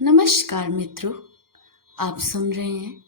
नमस्कार मित्रों, आप सुन रहे हैं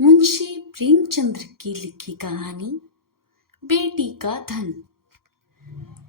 मुंशी प्रेमचंद्र की लिखी कहानी बेटी का धन।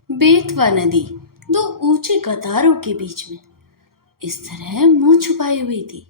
बेतवा नदी दो ऊंचे कतारों के बीच में इस तरह मुंह छुपाई हुई थी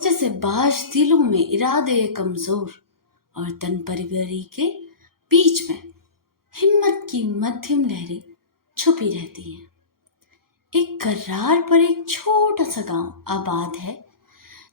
जैसे बाज दिलों में इरादे कमजोर और तन परिवारी के बीच में हिम्मत की मध्यम लहरें छुपी रहती हैं। एक करार पर एक छोटा सा गांव आबाद है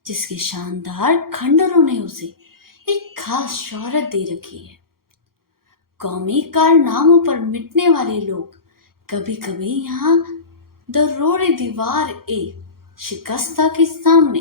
जिसके शानदार खंडरों ने उसे एक खास शोहरत दे रखी है। कौमी कारनामों पर मिटने वाले लोग कभी कभी यहाँ दरोड़े दीवार एक शिकस्ता के सामने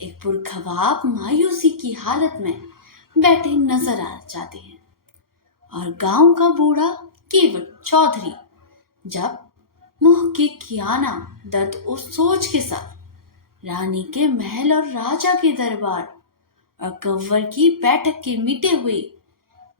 एक पुरखवाब मायूसी की हालत में बैठे नजर आ जाते हैं और गांव का बूढ़ा केवट चौधरी जब मुंह के कियाना दर्द उस सोच के साथ रानी के महल और राजा के दरबार और कव्वर की बैठक के मिटे हुए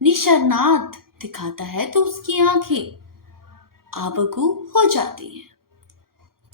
निशानात दिखाता है तो उसकी आंखें आबकू हो जाती हैं,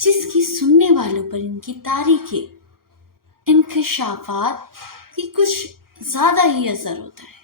जिसकी सुनने वालों पर इनकी तारीखें इंकशाफात की कुछ ज्यादा ही असर होता है।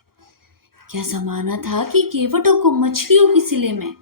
क्या जमाना था कि केवटों को मछलियों के सिले में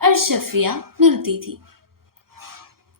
अरशफिया मिलती थी।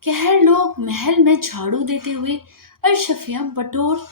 कहर लोग महल में झाड़ू देते हुए अरशफिया बटोर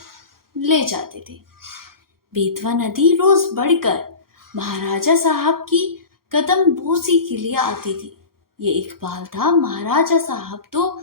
ले जाते थे। बेतवा नदी रोज बढ़कर महाराजा साहब की कदम बोसी के लिए आती थी। ये इकबाल था, महाराजा साहब तो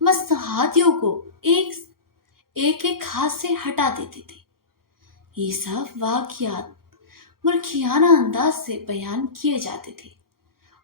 मस्त हाथियों को एक एक हाथ से हटा देते थे। ये सब वाकयात मुर्खियाना अंदाज से बयान किए जाते थे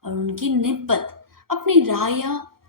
और उनकी निस्बत अपनी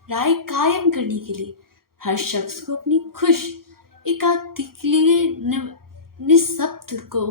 राय कायम करने के लिए हर शख्स को अपनी खुश एकाधिकलीय निस्बत को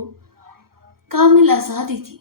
कामिल आजादी थी।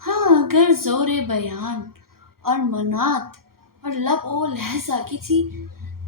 हाँ, अगर जोरे बयान और मनात और लब ओ लहजा किसी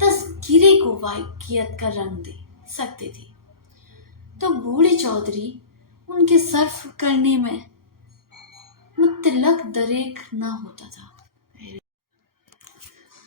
तस्कीरे को वाकई का रंग दे सकते थे तो बूढ़े चौधरी उनके सर्फ करने में मुतलक दरेक न होता था।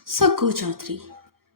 सक्कू चौधरी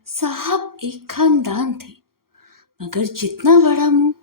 साहब एक खानदान थे, मगर जितना बड़ा मुंह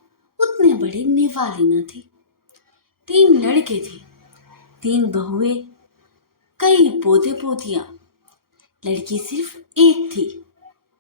उतने बड़े निवाले न थे। 3 लड़के थे, 3 बहुएं, कई पोते पोतियां। लड़की सिर्फ एक थी,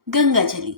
गंगाजली,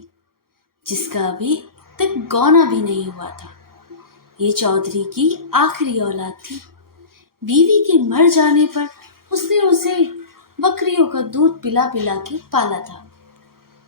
जिसका अभी तक गौना भी नहीं हुआ था। ये चौधरी की आखिरी औलाद थी। बीवी के मर जाने पर उसने उसे बकरियों का दूध पिला पिला के पाला था।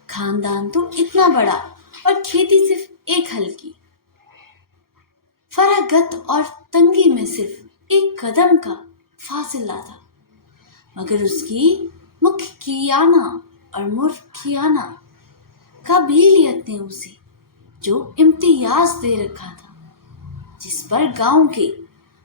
खानदान तो इतना बड़ा और खेती सिर्फ एक हल की। फरागत और तंगी में सिर्फ एक कदम का फासिला था, मगर उसकी मुख्कियाना और मुर्खियाना काबिलियत ने उसे जो इम्तियाज दे रखा था, जिस पर गांव के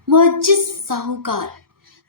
मुअज्जिज साहूकार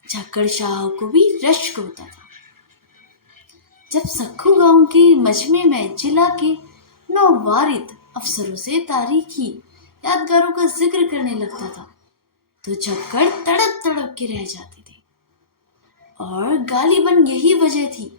झक्कड़ शाह को भी रश्क होता था। जब सक्खू गांव के मजमे में जिला के नौवारिद अफसरों से तारीखी यादगारों का जिक्र करने लगता था तो झक्कड़ तड़प तड़प के रह जाते थे। और गालिबन यही वजह थी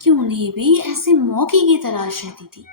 कि उन्हें भी ऐसे मौके की तलाश रहती थी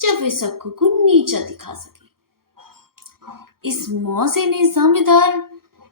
जब वे सक्खू को नीचा दिखा सके। इस मौजे ने जमींदार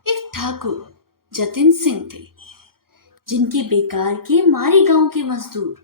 एक ठाकुर जतिन सिंह थे, जिनकी बेकार के मारे गांव के मजदूर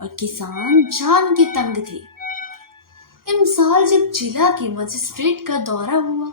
और किसान जान के तंग थे। इमसाल जब जिला के मजिस्ट्रेट का दौरा हुआ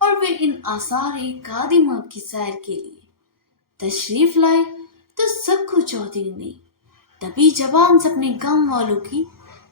और वे इन आसार कादिमा की सैर के लिए तशरीफ लाए तो सक्खू चौधरी ने तभी जबान से अपने गांव वालों की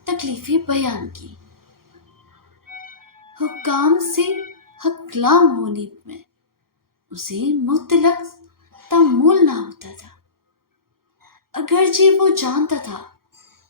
तकलीफें बयान की। हुक्काम से हकलाम होने में उसे मुतलक तमुल ना होता था, अगरचे वो जानता था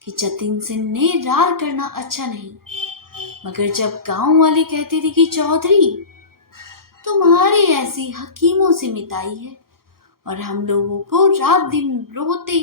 कि जतिन सिंह ने रार करना अच्छा नहीं, मगर जब गांव वाले कहते थे कि चौधरी तुम्हारे ऐसी हकीमों से मिताई है और हम लोगों को रात दिन रोते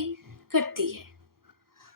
करती है,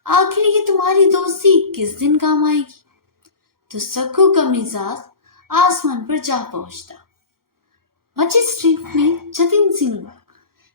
आखिर ये तुम्हारी दोस्ती किस दिन काम आएगी, तो सक्कू का मिजाज आसमान पर जा पहुंचता। मजिस्ट्रेट ने जतिन सिंह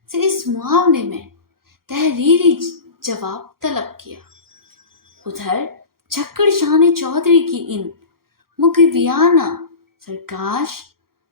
से इस मामले में तहरीरी जवाब तलब किया। उधर झक्कड़ शाह ने चौधरी की इन मुखबियाना सरकाश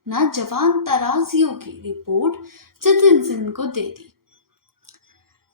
ना जवान तराजियों की रिपोर्ट जतिन सिंह को दे दी।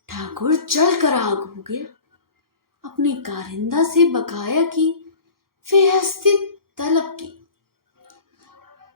ठाकुर जल कर आग हो गया। अपनी कारिंदा से बकाया की फिहरिस्त तलब की।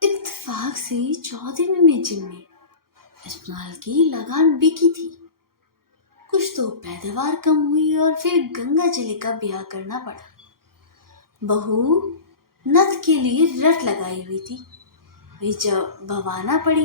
इत्तेफाक से चौधरी ने जिम्मे इस माल की लगान बिकी थी। कुछ तो पैदावार कम हुई और फिर गंगा जली का ब्याह करना पड़ा। बहू नद के लिए रट लगाई हुई थी। वे जब भवाना पड़ी,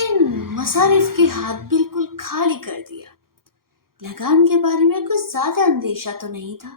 इन मसारिफ के हाथ बिल्कुल खाली कर दिया। लगान के बारे में कुछ ज्यादा अंदेशा तो नहीं था।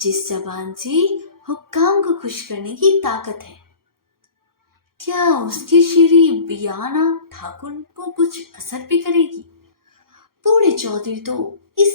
जिस जबान से हुक्काम को खुश करने की ताकत है, क्या उसकी शीरी बियाना ठाकुर को कुछ असर भी करेगी? बूढ़े चौधरी तो इस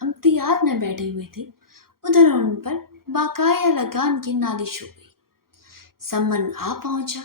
इम्तियाज में बैठे हुए थे। उधर उन पर बाकाया लगान की नालिश हो गई। सम्मन आ पहुंचा।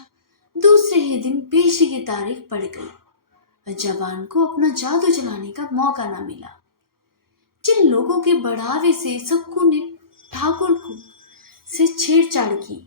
दूसरे ही दिन पेशी की तारीख पड़ गई। जवान को अपना जादू चलाने का मौका न मिला। जिन लोगों के बढ़ावे से सक्कू ने ठाकुर को से छेड़छाड़ की,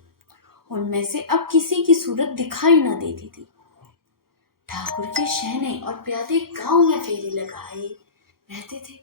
उनमें से अब किसी की सूरत दिखाई न देती थी। ठाकुर के शहने और प्यादे गांव में फेरे लगाए रहते थे।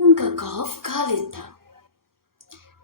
उनका खौफ गालिब था।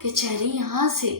कचहरी यहाँ से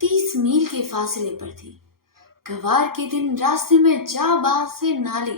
30 मील के फासले पर थी। गवार के दिन रास्ते में जा से नाले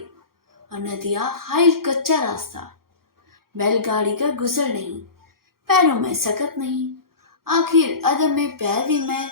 और नदियां, हाई कच्चा रास्ता, बैलगाड़ी का गुजर नहीं, पैरों में सकत नहीं। आखिर अदम में पैरवी में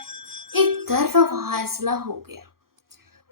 एक तरफा फैसला हो गया।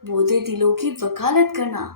बोधे दिलों की वकालत करना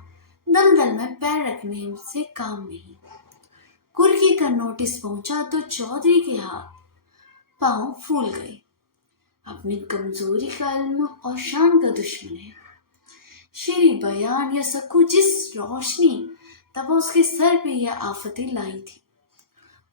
दलदल में पैर रखने से काम नहीं। कुर्की का नोटिस पहुंचा तो चौधरी के हाथ पांव फूल गए। अपनी कमजोरी का इल्म और शान का दुश्मन है। शेरी बयान या सक्कू जिस रोशनी तब उसके सर पे यह आफतें लाई थी,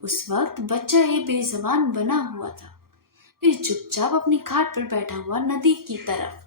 उस वक्त बच्चा ये बेजबान बना हुआ था। वे चुपचाप अपनी खाट पर बैठा हुआ नदी की तरफ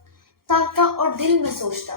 ताकता और दिल में सोचता,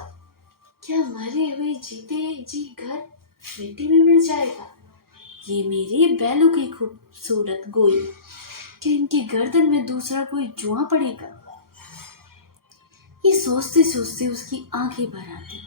क्या मरे हुए जीते जी घर मिट्टी में मिल जाएगा? ये मेरे बैलों की खूबसूरत गोई, क्या इनकी गर्दन में दूसरा कोई जुआ पड़ेगा? ये सोचते सोचते उसकी आंखें भर आती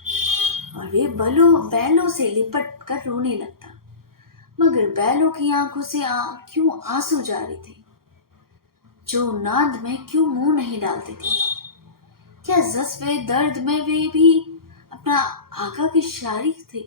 और वे बैलों से लिपट कर रोने लगता। मगर बैलों की आंखों से क्यों आंसू जा रहे थे, जो नाद में क्यों मुंह नहीं डालते थे? क्या जज्बे दर्द में वे भी अपना आका के शारिक थे?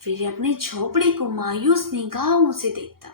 फिर अपने झोपड़े को मायूस निगाहों से देखता।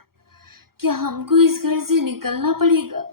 क्या हमको इस घर से निकलना पड़ेगा?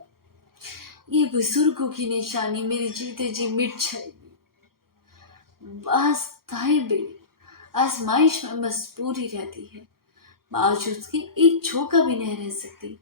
ये बुजुर्गों की निशानी मेरी जीते जी मिट जाएगी। बस ताइबे आजमाइश में मजबूरी रहती है, बावजूद की एक झोंका भी नहीं रह सकती।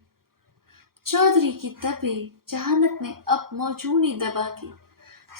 चौधरी की तबे जहानत ने अब मौजूनी दबा की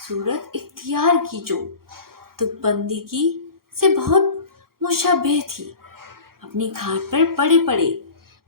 सूरत इख्तियार की, जो तुकबंदी की से बहुत मुशाबह थी। अपनी खाट पर पड़े पड़े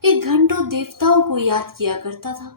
एक घंटों देवताओं को याद किया करता था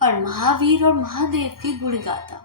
और महावीर और महादेव के गुण गाता।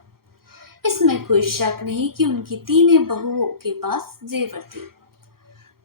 इसमें कोई शक नहीं कि उनकी तीनों बहुओं के पास जेवर थे,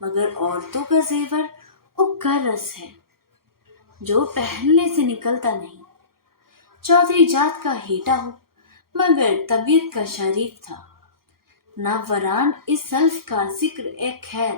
मगर औरतों का जेवर उपकर रस है जो पहनने से निकलता नहीं। चौधरी जात का हेटा हो, मगर तबीयत का शरीफ था। नावरान इस सल्फ का जिक्र एक खैर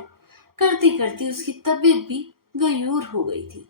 करते करते उसकी तबीयत भी गयूर हो गई थी।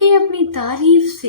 ये अपनी तारीफ से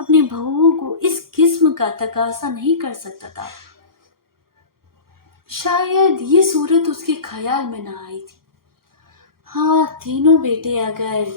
अपने बहुओं को इस किस्म का तकाजा नहीं कर सकता था। शायद ये सूरत उसके ख्याल में न आई थी। हाँ, तीनों बेटे अगर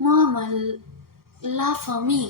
मोहम्मद फमी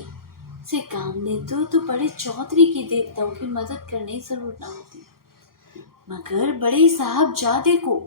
से काम लेते तो बड़े चौधरी के देवताओं की मदद करने की जरूरत न होती, मगर बड़े साहबजादे को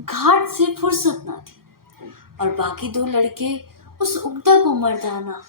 घाट से फुर्सत न थी और बाकी दो लड़के उस उगदा को मर्दाना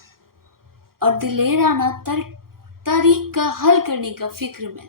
और दिलेराना तारीख का हल करने का फिक्र में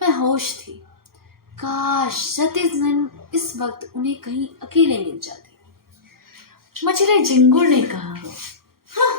बेहोश थी। काश सतीजन इस वक्त उन्हें कहीं अकेले मिल जाते। मछली जिंगुर ने कहा, हाँ,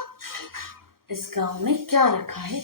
इस गांव में क्या रखा है?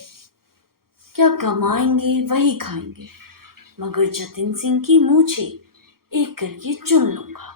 क्या कमाएंगे वही खाएंगे, मगर जतिन सिंह की मूछे एक करके चुन लूंगा।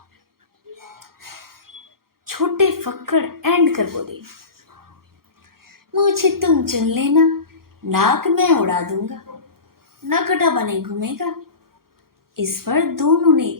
छोटे फक्कड़ एंड कर बोले, मुझे तुम चुन लेना, नाक मैं उड़ा दूंगा, नकटा बने घूमेगा। इस पर दोनों ने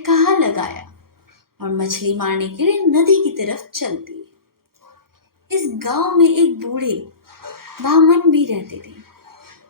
कहा लगाया और मछली मारने के लिए नदी की तरफ चल दिए। इस गांव में एक बूढ़े ब्राह्मण भी रहते थे।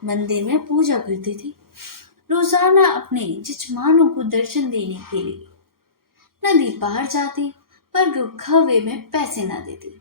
मंदिर में पूजा करते थे। रोजाना अपने जजमानों को दर्शन देने के लिए नदी पार जाते, पर गुखवे में पैसे न देते।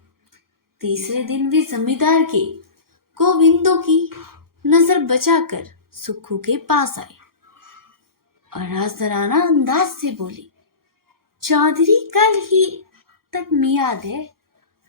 तीसरे दिन वे जमींदार के गोविंदो की नजर बचाकर सुक्खू के पास आए और राजदराना अंदाज से बोले, चौधरी कल ही तक मियाद है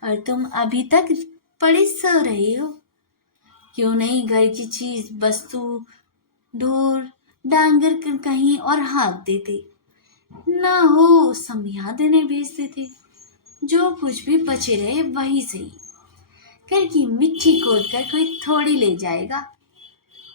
और तुम अभी तक पड़े सो रहे हो। क्यों नहीं घर की चीज वस्तु ढोर डांगर कहीं और हाँक देते, ना हो समिया देने भेज देते। जो कुछ भी बचे रहे वही सही। घर की मिट्टी खोद कर कोई थोड़ी ले जाएगा।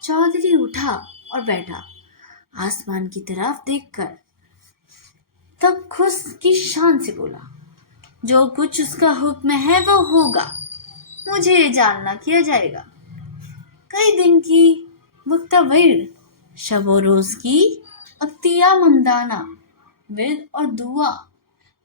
चौधरी उठा और बैठा, आसमान की तरफ देखकर तब खुश की शान से बोला, जो कुछ उसका हुक्म है वो होगा, मुझे जानना किया जाएगा। कई दिन की मुक्तविर शबो रोज की अख्तिया मंदाना वेद और दुआ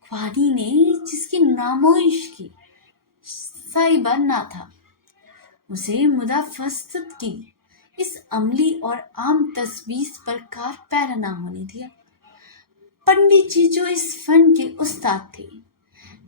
ख्वानी ने जिसकी नामोइश की साहिबा ना था, उसे मुदा फस्तत की इस अमली और आम तस्वीस पर कार पैरा ना होने दिया। पंडित जी जो इस फन के उस्ताद थे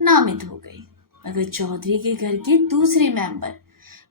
नामित हो गए, मगर चौधरी के घर के दूसरे मेंबर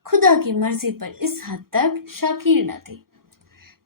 खुदा की मर्जी पर इस हद तक शाकिर न थे।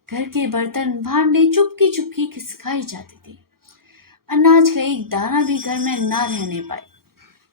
घर के बर्तन भांडे चुपकी चुपकी खिसकाए जाते थे। अनाज का एक दाना भी घर में ना रहने पाए।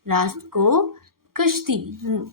रात को कश्ती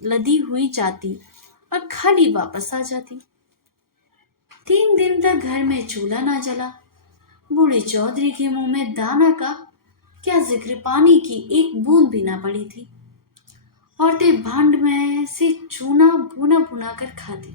लदी हुई जाती और खाली वापस आ जाती। 3 दिन तक घर में चूल्हा ना जला। बूढ़े चौधरी के मुंह में दाना का क्या जिक्र, पानी की एक बूंद भी ना पड़ी थी। औरतें भांड में से चूना भुना भुना कर खाती।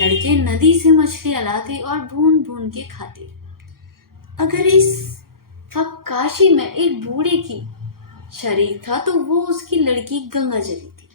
लड़के नदी से मछलियां लाते और भून भून के खाते। अगर इस वक्त काशी में एक बूढ़े की शरीर था तो वो उसकी लड़की गंगा जली थी।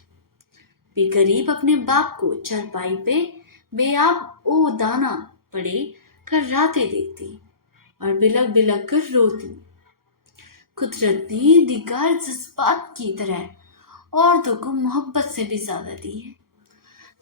बेकरीब अपने बाप को चारपाई पे बेआब ओ दाना पड़े कर रातें देखती और बिलक बिलक कर रोती। कुदरत ने दिगार जज्बात की तरह औरतों को मोहब्बत से भी ज्यादा दी है।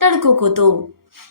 लड़कों को तो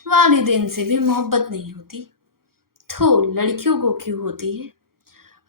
वालिदैन से भी मोहब्बत नहीं होती, तो लड़कियों को क्यों होती है?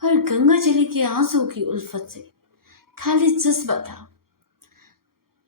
और गंगा जली के आंसू की उल्फत से खाली जज्बा था,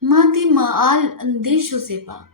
माती माल अंदेशों से पाक।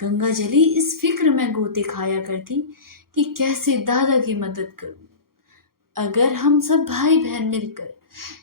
गंगा जली इस फिक्र में गोते खाया करती कि कैसे दादा की मदद करूं। अगर हम सब भाई बहन मिलकर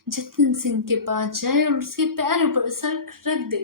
जतिन सिंह के पास जाए और उसके पैरों पर सर रख दे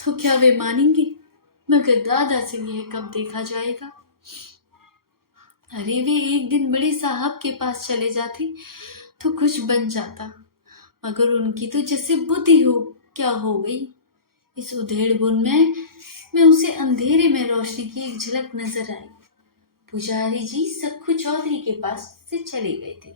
तो क्या वे मानेंगे? मगर दादा से यह कब देखा जाएगा? अरे वे एक दिन बड़े साहब के पास चले जाते तो कुछ बन जाता, मगर उनकी तो जैसे बुद्धि हो क्या हो गई। इस उधेड़ बुन में उसे अंधेरे में रोशनी की एक झलक नजर आई। पुजारी जी सख्खू चौधरी के पास से चले गए थे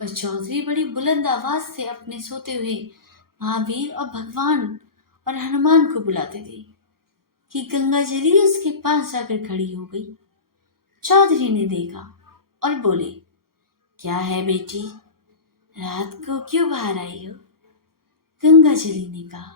और चौधरी बड़ी बुलंद आवाज से अपने सोते हुए महावीर और भगवान और हनुमान को बुलाते थे कि गंगा जली उसके पास जाकर खड़ी हो गई। चौधरी ने देखा और बोले, क्या है बेटी, रात को क्यों बाहर आई हो? गंगा जली ने कहा,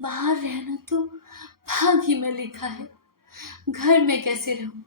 बाहर रहना तो भाग्य में लिखा है, घर में कैसे रहूं?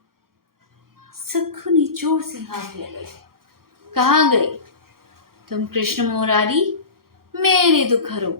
सख्खू ने जोर से हाथ लगाए। कहाँ गई तुम कृष्ण मुरारी, मेरे दुख हरो?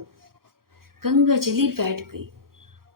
गंगा जली बैठ गई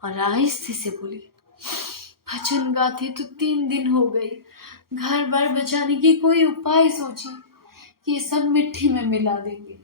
और आहिस्ते से बोली, भजन गाते तो 3 दिन हो गए, घर बार बचाने की कोई उपाय सोची कि ये सब मिट्टी में मिला देंगे।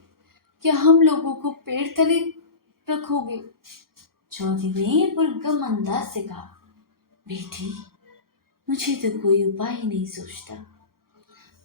क्या हम लोगों को पेड़ तले रखोगे? चौधरी ने पुरगम अंदाज से कहा, बेटी मुझे तो कोई उपाय ही नहीं सोचता,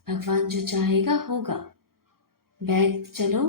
भगवान जो चाहेगा होगा। बैग चलो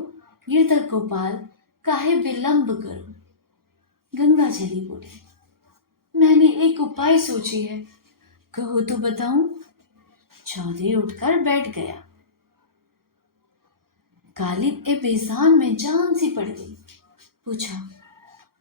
गिरधर गोपाल, काहे विलंब करो? गंगा जली बोली, मैंने एक उपाय सोची है, कहो तो बताऊं? चौधरी उठकर बैठ गया। गालिब ए बेजान में जान सी पड़ गई। पूछा,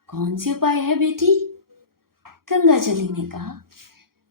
कौन सी उपाय है बेटी? गंगाजली ने कहा।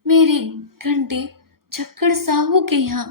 मेरे घंटे झक्कड़ साहू के यहाँ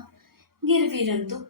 गिरवी रख दो।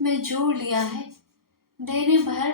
मैं जोड़ लिया है, देने भर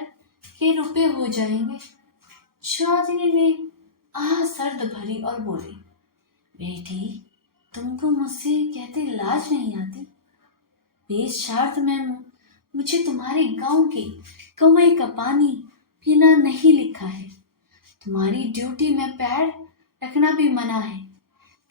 के रुपए हो जाएंगे। चौधरी ने आह सर्द भरी और बोली, बेटी तुमको मुझसे कहते लाज नहीं आती? बेशर्त में मुझे तुम्हारे गांव के कुएं का पानी पीना नहीं लिखा है। तुम्हारी ड्यूटी में पैर रखना भी मना है।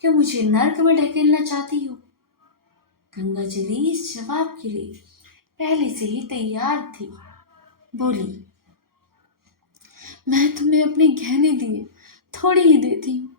क्या मुझे नर्क में ढकेलना चाहती हो? गंगाजली इस जवाब के लिए पहले से ही तैयार थी। बोली, मैं तुम्हें अपने गहने दिए थोड़ी ही देती हूँ।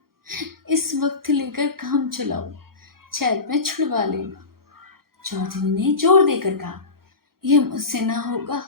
इस वक्त लेकर काम चलाओ, चैत में छुड़वा लेना। चौधरी ने जोर देकर कहा, यह मुझसे ना होगा।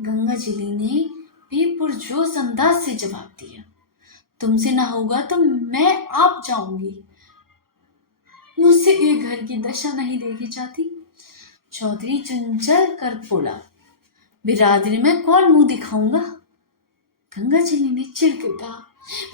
गंगाजली ने बेपुरजोश अंदाज से जवाब दिया, तुमसे ना होगा तो मैं आप जाऊंगी। मुझसे एक घर की दशा नहीं देखी जाती। चौधरी चंचल कर बोला, बिरादरी में कौन मुंह दिखाऊंगा? गंगाजली ने चिढ़कर कहा,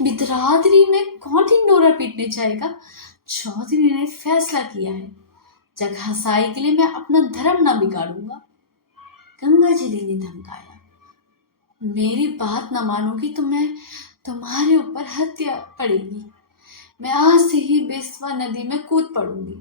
बिरादरी में कौन ढिंडोरा पीटने जाएगा? चौधरी ने फैसला किया है, जग हंसाई के लिए मैं अपना धर्म ना बिगाड़ूंगा। गंगाजली ने धमकाया, मेरी बात ना मानोगी तो मैं तुम्हारे ऊपर हत्या पड़ेगी। मैं आज से ही बेसवा नदी में कूद पड़ूंगी।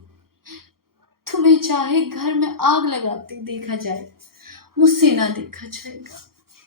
तुम्हें चाहे घर में आग लगाते देखा जाए, मुझसे ना देखा जाएगा।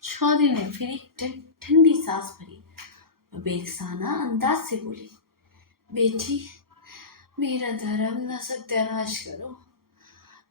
चौधरी ने फिर एक ठंडी सांस भरी और बेखसाना अंदाज से बोली, बेटी मेरा धर्म न सत्यानाश करो।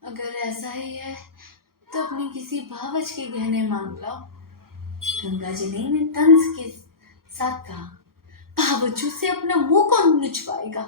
अगर ऐसा ही है तो अपने किसी भावच के गहने मांग लाओ। गंगाजली ने तंज के साथ कहा, भावचू से अपना मुंह कौन लुचवाएगा?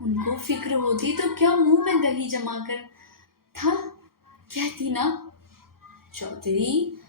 उनको फिक्र होती तो क्या मुंह में दही जमा कर था कहती ना। चौधरी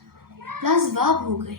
लाजवाब हो गए।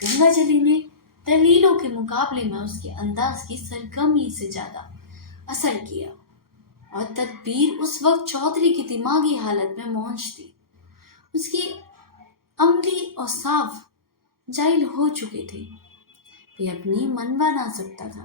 गंगाजली ने दलीलों के मुकाबले में उसके अंदाज की सरगर्मी से ज्यादा असर किया और तदबीर उस वक्त चौधरी की दिमागी हालत में मौज थी। उसकी अमली और साफ जाहिल हो चुके थे। वे अपनी मनवा ना सकता था,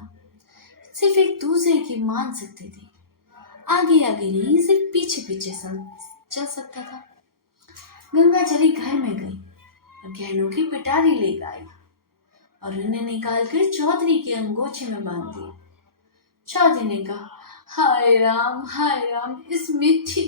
सिर्फ एक दूसरे की मान सकते थे। आगे आगे नहीं, सिर्फ पीछे पीछे चल सकता था। गंगाजली घर में गई और गहनों की पिटारी लेकर आई और उन्हें निकालकर चौधरी के अंगोछे में बांध दिया। चौधरी ने कहा, हाय राम इस मिट्टी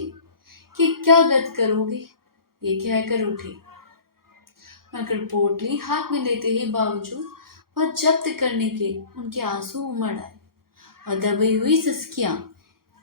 की क्या गत करोगे? ये कहकर उठे, मगर पोटली हाथ में लेते ही बावजूद वह जब्त करने के उनके आंसू उमड़ आए और दबी हुई सिसकियां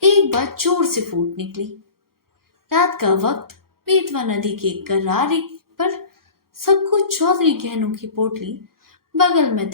एक बार जोर से फूट निकली। रात का वक्त, बेतवा नदी के किनारे पर सब कुछ चौधरी गहनों की पोटली बगल में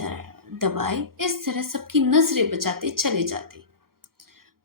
दबाए इस तरह सबकी नजरें बचाते चले जाते,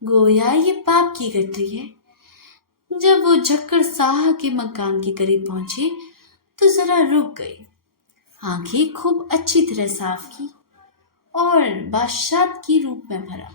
गोया ये पाप की गठरी है। जब वो झक्कड़ साहा के मकान के करीब पहुंचे तो जरा रुक गए, आंखें खूब अच्छी तरह साफ की और बादशाह की रूप में भरा।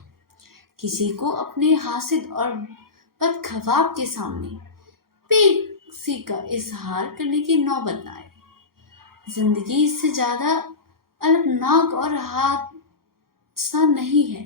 किसी को अपने हासिद और बदखवाब के सामने बेसी का इजहार करने की नौबत न आए। जिंदगी इससे ज्यादा अलगनाक और हादसा नहीं है,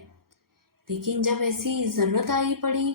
लेकिन जब ऐसी जरूरत आई पड़ी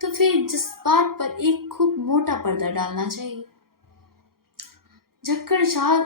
तो फिर जज्बात पर एक खूब मोटा पर्दा डालना चाहिए। झक्कड़ शाह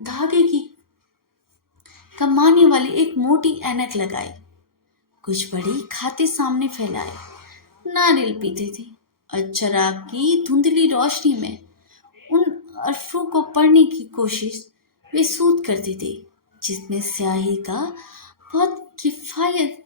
धागे की कमाने वाली एक मोटी ऐनक लगाई, कुछ बड़ी खाते सामने फैलाए, नारियल पीते थे और चराग की धुंधली रोशनी में उन अरफों को पढ़ने की कोशिश वे सूद करते थे जिसमें स्याही का बहुत किफायत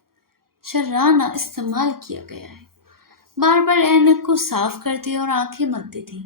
शराना इस्तेमाल किया गया है। बार बार ऐनक को साफ करते और आंखें मलते थे,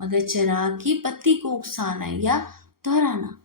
मगर चिराग की बत्ती को उकसाना या दोहराना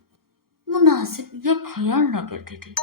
मुनासिब या ख्याल न करते थे।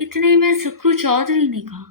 इतने में सुखू चौधरी ने कहा,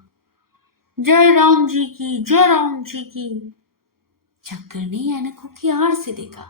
जय राम जी की, जय राम जी की। झक्कर ने ऐनकों की आड़ से देखा,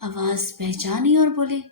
आवाज पहचानी और बोले,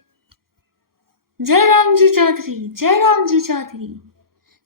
जय राम जी चौधरी, जय राम जी चौधरी।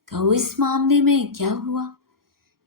कहो इस मामले में क्या हुआ?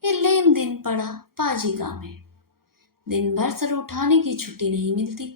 ये लेन देन पड़ा पाजी का में, दिन भर सर उठाने की छुट्टी नहीं मिलती।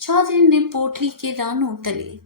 चौधरी ने पोटली के रानों तले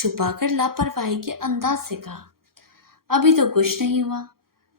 छुपाकर लापरवाही के अंदाज से कहा, अभी तो कुछ नहीं हुआ,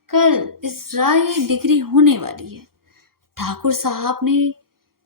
कल इस राय डिग्री होने वाली है। ठाकुर साहब ने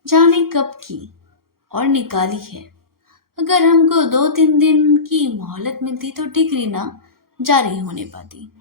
जाने कब की और निकाली है। अगर हमको 2-3 दिन की मोहलत मिलती तो डिग्री ना जारी होने पाती।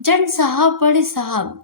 जट साहब बड़े साहब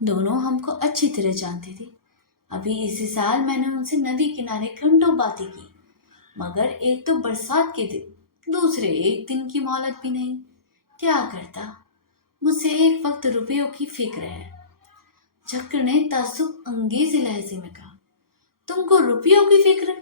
दोनों हमको अच्छी तरह जानते थे। अभी इसी साल मैंने उनसे नदी किनारे घंटों बातें की, मगर एक तो बरसात के दिन, दूसरे एक दिन की मोहलत भी नहीं। क्या करता, मुझसे एक वक्त रुपयों की फिक्र है। झक्कर ने ताज्जुब अंगेज लहजे में कहा, तुमको रुपयों की फिक्र?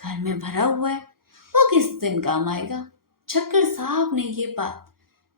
घर में भरा हुआ है, वो किस दिन काम आएगा? झक्कर साहब ने ये बात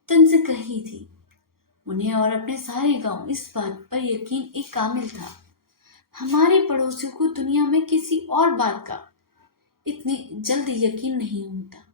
तन से कही थी। उन्हें और अपने सारे गांव इस बात पर यकीन एक कामिल था। हमारे पड़ोसियों को दुनिया में किसी और बात का इतनी जल्दी यकीन नहीं होता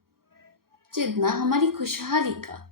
जितना हमारी खुशहाली का।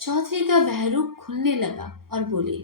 चौधरी का बहरूप खुलने लगा और बोले,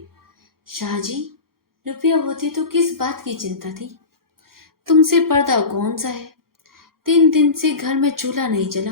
शाहजी, रुपया होते तो किस बात की चिंता थी? तुमसे पर्दा कौन सा है? 3 दिन से घर में चूल्हा नहीं जला,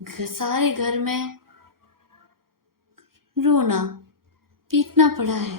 सारे घर में रोना पीटना पड़ा है,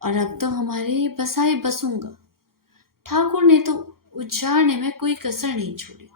और अब तो हमारे बसाए बसूंगा। ठाकुर ने तो उजाड़ने में कोई कसर नहीं छोड़ी।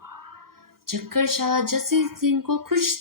झक्कर शाह जसी सिंह को खुश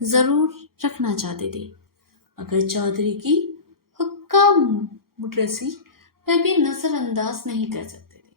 जरूर रखना चाहते थे, मगर चौधरी की हुक्काम मुद्रसी में भी नजरअंदाज नहीं कर सकते थे।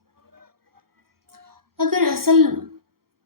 अगर असल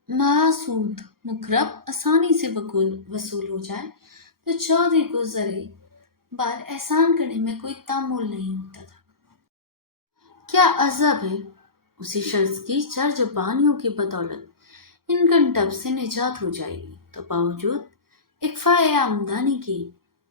मासूद मुकरब आसानी से वसूल हो जाए तो चौधरी को जरे बार एहसान करने में कोई तामुल नहीं होता था। क्या अजब है, उसी शख्स की चार जुबानियों की बदौलत इनकम टैक्स से निजात हो जाएगी, तो बावजूद इकफाए आमदनी की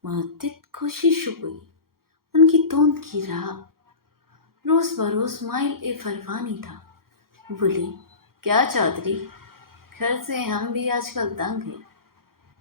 मुहद्दिद कोशिश हुई। उनकी तोंद की राह रोज बरोज माइल ए फरवानी था। बोली, क्या चौधरी, घर से हम भी आजकल तंग हैं,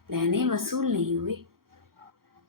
लेने वसूल नहीं हुए,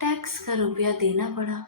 टैक्स का रुपया देना पड़ा,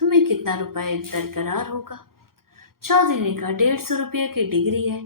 तुम्हें कितना रुपए दरकरार होगा? चौधरी ने कहा, 150 रुपये की डिग्री है,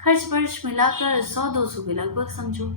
खर्च वर्च मिलाकर 100-200 के लगभग समझो।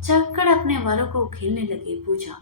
चक्कर अपने वालों को खेलने लगे। पूछा,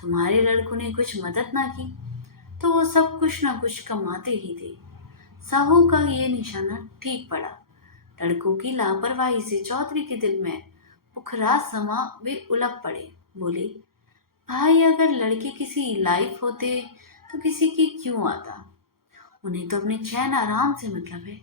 तुम्हारे लड़कों ने कुछ मदद ना की? तो वो सब कुछ ना कुछ कमाते ही थे। साहू का ये निशाना ठीक पड़ा। लड़कों की लापरवाही से चौधरी के दिल में पुखरा समा वे उलट पड़े। बोले, भाई, अगर लड़के किसी लायक होते तो किसी की क्यों आता? उन्हें तो अपने चैन आराम से मतलब है।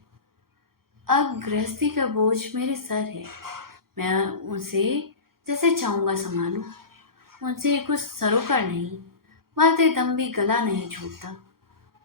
अब गृहस्थी का बोझ मेरे सर है, मैं उसे जैसे चाहूंगा संभालूं। उनसे कुछ सरोकार नहीं, मरते दम भी गला नहीं छूटता।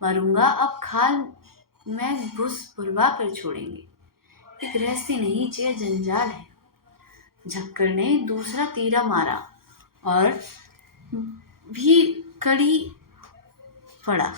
मरूंगा अब खाल में घुस भुरवा कर छोड़ेंगे। ये गृहस्थी नहीं, ये जंजाल है। झक्कर ने दूसरा तीरा मारा और भी कड़ी पड़ा।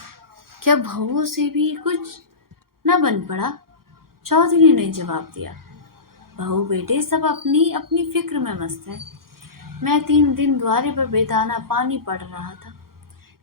क्या बहुओं से भी कुछ न बन पड़ा? चौधरी ने जवाब दिया, बहू बेटे सब अपनी अपनी फिक्र में मस्त है। मैं 3 दिन द्वारे पर बेदाना पानी पड़ रहा था,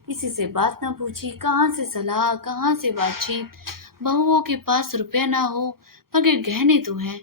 किसी से बात न पूछी, कहाँ से सलाह, कहाँ से बातचीत। बहुओं के पास रुपया ना हो, मगर गहने तो हैं,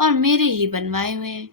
और मेरे ही बनवाए हुए हैं।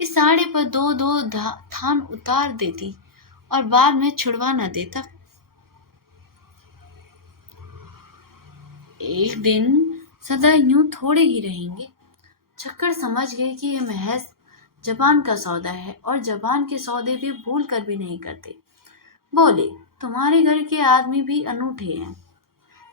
इस साड़े पर 2-2 थान उतार देती और बाद में छुड़वा न देता। एक दिन सदा यूं थोड़े ही रहेंगे। चक्कर समझ गए कि यह महज जबान का सौदा है, और जबान के सौदे भी भूल कर भी नहीं करते। बोले, तुम्हारे घर के आदमी भी अनूठे हैं।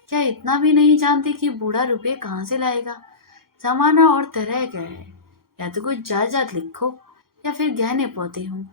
क्या इतना भी नहीं जानते कि बूढ़ा रुपये कहाँ से लाएगा? जमाना और तरह का है, या तो कुछ जायदाद लिखो या फिर गहने पौधे हों।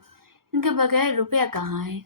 इनके बगैर रुपया कहाँ है,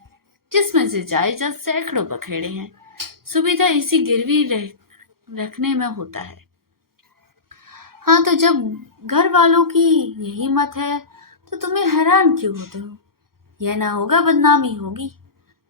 जिसमें से जायदाद सैकड़ों बखेड़े हैं। सुविधा इसी गिरवी रखने में होता है। हाँ, तो जब घर वालों की यही मत है तो तुम्हें हैरान क्यों होते हो? यह ना होगा बदनामी होगी,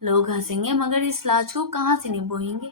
लोग हंसेंगे, मगर इस लाज को कहाँ से निभोएंगे?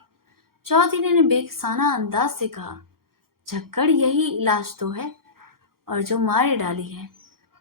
चौधरी ने बेकसाना अंदाज से कहा, झक्कड़, यही इलाज तो है, और जो मारे डाली है।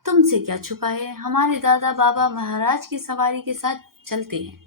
तुमसे क्या छुपा है, हमारे दादा बाबा महाराज की सवारी के साथ चलते हैं,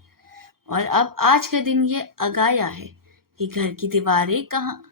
और अब आज का दिन ये आगाया है कि घर की दीवारें कहाँ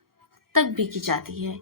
तक बिकी जाती है,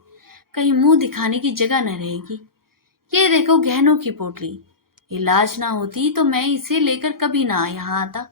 कहीं मुंह दिखाने की जगह न रहेगी। ये देखो गहनों की पोटली, इलाज ना होती तो मैं इसे लेकर कभी ना यहाँ आता,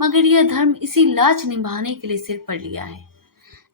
मगर यह धर्म इसी लाज निभाने के लिए सिर पर लिया है।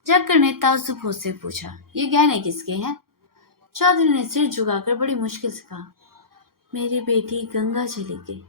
जाकर ने ताज्जुब से पूछा, ये गहने किसके हैं? चौधरी ने सिर झुकाकर बड़ी मुश्किल से कहा, मेरी बेटी गंगा चली गई।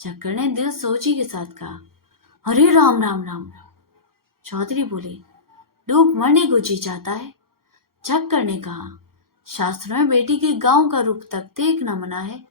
चक्कर ने दिल सोची के साथ कहा, अरे राम राम राम राम। चौधरी बोले, डूब मरने को जी चाहता है? चक्कर ने कहा, शास्त्रों में बेटी के गांव का रुख तक देखना मना है।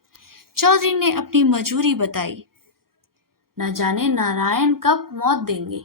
चौधरी ने अपनी मजबूरी बताई, न जाने नारायण कब मौत देंगे।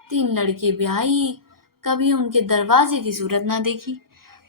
3 लड़के ब्याही, कभी उनके दरवाजे की सूरत ना देखी।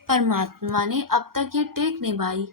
परमात्मा ने अब तक ये टेक निभाई,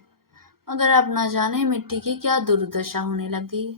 मगर अब न जाने मिट्टी की क्या दुर्दशा होने लग गई।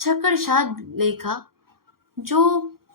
छक्कर शाद लेखा जो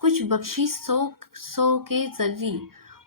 कुछ बख्शीश सो के जरिए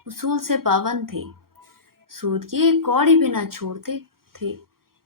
उसूल से पाबंद थे, सूद की एक कौड़ी भी ना छोड़ते थे।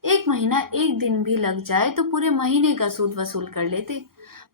1 महीना 1 दिन भी लग जाए तो पूरे महीने का सूद वसूल कर लेते,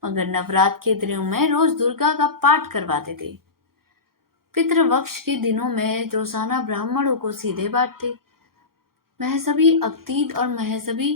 मगर नवरात्र के दिनों में रोज दुर्गा का पाठ करवाते थे। पितृपक्ष के दिनों में रोजाना ब्राह्मणों को सीधे बांटते। महजबी अकीद और महजबी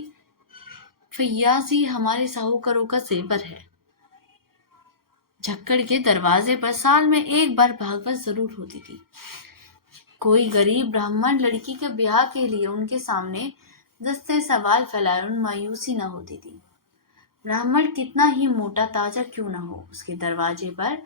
फैयाजी हमारे साहूकारों का जेवर है। झक्कड़ के दरवाजे पर साल में 1 बार भागवत जरूर होती थी। कोई गरीब ब्राह्मण लड़की के ब्याह के लिए उनके सामने दस्ते सवाल फैलाए उन मायूसी न होती थी। ब्राह्मण कितना ही मोटा ताजा क्यों न हो, उसके दरवाजे पर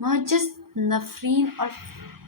मुहज्जस नफरीन और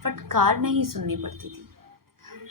फटकार नहीं सुननी पड़ती थी।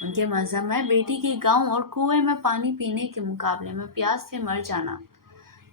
उनके मजहब में बेटी के गांव और कुएं में पानी पीने के मुकाबले में प्यास से मर जाना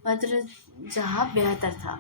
जहाँ बेहतर था।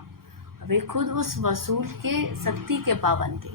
वे खुद उस वसूल के सख्ती के पाबंद थे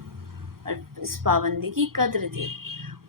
और इस पाबंदी की कद्र थे।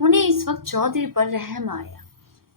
उन्हें इस वक्त चौधरी पर रहम आया।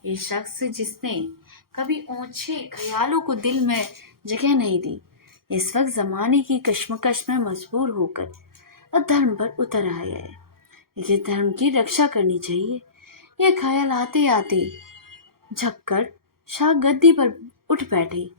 ये शख्स जिसने कभी ऊंचे ख्यालों को दिल में जगह नहीं दी, इस वक्त जमाने की कश्मकश में मजबूर होकर अधर्म पर उतर आया है। इसे धर्म की रक्षा करनी चाहिए। ये ख्याल आते आते झक्कड़ शाह गद्दी पर उठ बैठे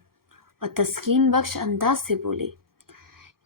और तस्कीन बख्श अंदाज से बोले,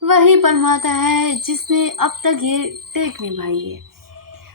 वही परमात्मा है जिसने अब तक ये टेक निभाई है,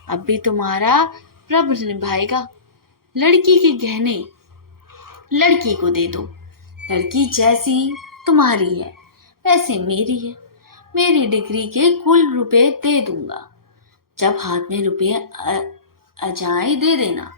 अब भी तुम्हारा प्रभु निभाएगा। लड़की के गहने लड़की को दे दो। लड़की जैसी तुम्हारी है वैसे मेरी है। मेरी डिग्री के कुल रुपए दे दूंगा। जब हाथ में रुपये आ जाए दे देना।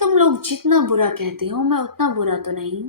तुम लोग जितना बुरा कहते हो मैं उतना बुरा तो नहीं।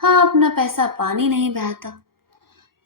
हाँ, अपना पैसा पानी नहीं बहाता।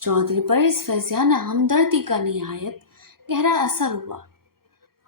चौधरी पर इस फैज़ियाना हमदर्दी का निहायत गहरा असर हुआ।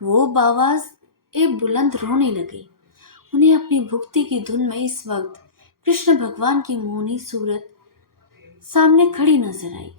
वो बावाज बुलंद रोने लगे। उन्हें अपनी भुक्ति की धुन में इस वक्त कृष्ण भगवान की मोहनी सूरत सामने खड़ी नजर आई।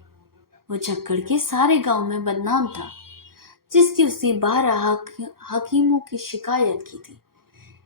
वो झक्कड़ के सारे गांव में बदनाम था, जिसकी उसने 12 हकीमों की शिकायत की थी।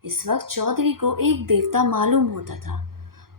इस वक्त चौधरी को एक देवता मालूम होता था।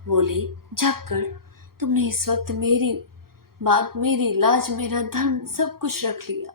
बोले, झक्कड़, तुमने इस वक्त मेरी बात, मेरी लाज, मेरा धर्म सब कुछ रख लिया।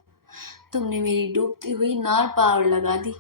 तुमने मेरी डूबती हुई नार पार लगा दी।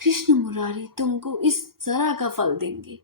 कृष्ण मुरारी तुमको इस जरा का फल देंगे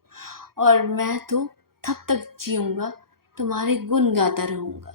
और मैं तो तब तक जीऊंगा तुम्हारे गुण गाता रहूंगा।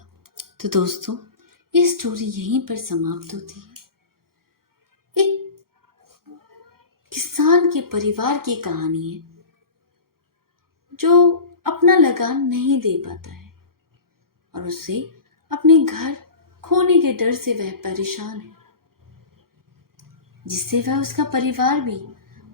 तो दोस्तों, ये स्टोरी यहीं पर समाप्त होती है। एक किसान के परिवार की कहानी है जो अपना लगान नहीं दे पाता है और उससे अपने घर खोने के डर से वह परेशान है, जिससे वह उसका परिवार भी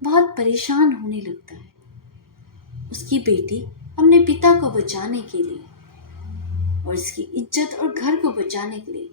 बहुत परेशान होने लगता है। उसकी बेटी अपने पिता को बचाने के लिए और उसकी इज्जत और घर को बचाने के लिए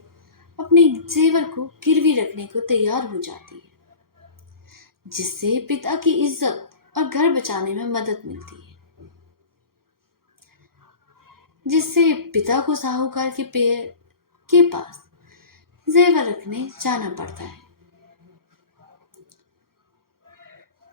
अपने जेवर को गिरवी रखने को तैयार हो जाती है, जिससे पिता की इज्जत और घर बचाने में मदद मिलती है, जिससे पिता को साहूकार के पैर के पास जेवर रखने जाना पड़ता है।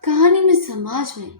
कहानी में समाज में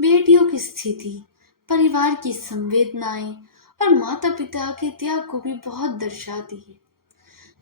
बेटियों की स्थिति, परिवार की संवेदनाएं और माता पिता के त्याग को भी बहुत दर्शाती है,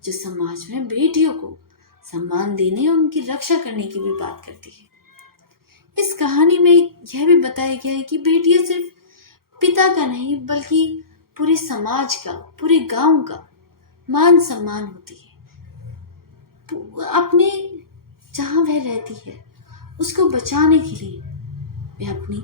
जो समाज में बेटियों को सम्मान देने और उनकी रक्षा करने की भी बात करती है। इस कहानी में यह भी बताया गया है कि बेटियां सिर्फ पिता का नहीं बल्कि पूरे समाज का, पूरे गांव का मान सम्मान होती है। अपने जहां वह रहती है उसको बचाने के लिए वह अपनी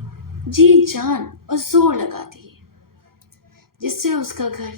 जी जान और जोर लगाती है जिससे उसका घर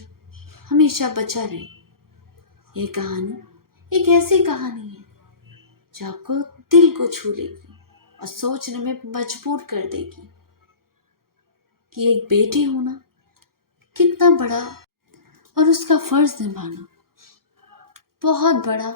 हमेशा बचा रहे। ये कहानी एक ऐसी कहानी है जो आपको दिल को छू लेगी और सोचने में मजबूर कर देगी कि एक बेटी होना कितना बड़ा और उसका फर्ज निभाना बहुत बड़ा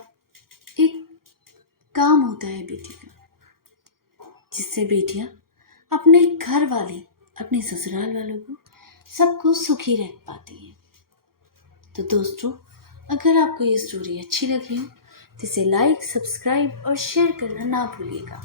एक काम होता है बेटी का, जिससे बेटियां अपने घर वाले, अपने ससुराल वालों को सबको सुखी रख पाती हैं। तो दोस्तों, अगर आपको ये स्टोरी अच्छी लगी हो तो इसे लाइक, सब्सक्राइब और शेयर करना ना भूलिएगा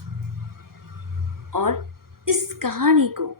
और इस कहानी को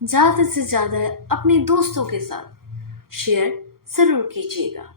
ज़्यादा से ज़्यादा अपने दोस्तों के साथ शेयर ज़रूर कीजिएगा।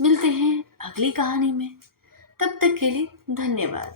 मिलते हैं अगली कहानी में, तब तक के लिए धन्यवाद।